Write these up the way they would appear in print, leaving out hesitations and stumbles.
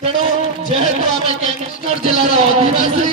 तेणु जेहेतु आम केन्दुझर जिलार अधिवासी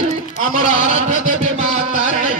आमर आराध्य देवी माँ तारिणी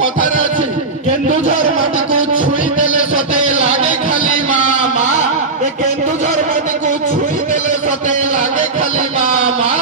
कथार अच्छी केन्दुझर माटी को छुई देले सते लागे खाली माँ माँ केन्दुझर माटी को छुई देले सते लागे खाली माँ माँ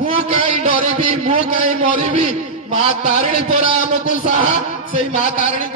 मु कहीं डरबी मु कहीं मरबी माँ तारिणी परा आमको साहा से माँ तारिणी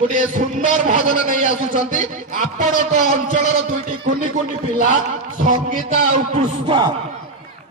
गोटे सुंदर भजन नहीं आसुचंती आपण अंचल दुईटी कुनी कुनी पिला संगीता और पुष्पा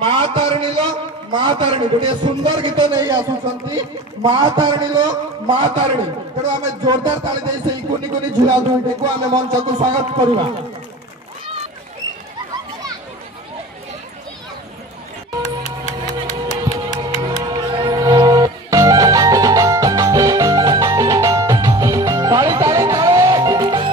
माँ तारिणी गोटे सुंदर गीत नहीं आसुचंती माँ तारिणी तेणु आम जोरदार ताली दे कुनी कुनी झिला दुईटी को आम मंच को स्वागत करवा।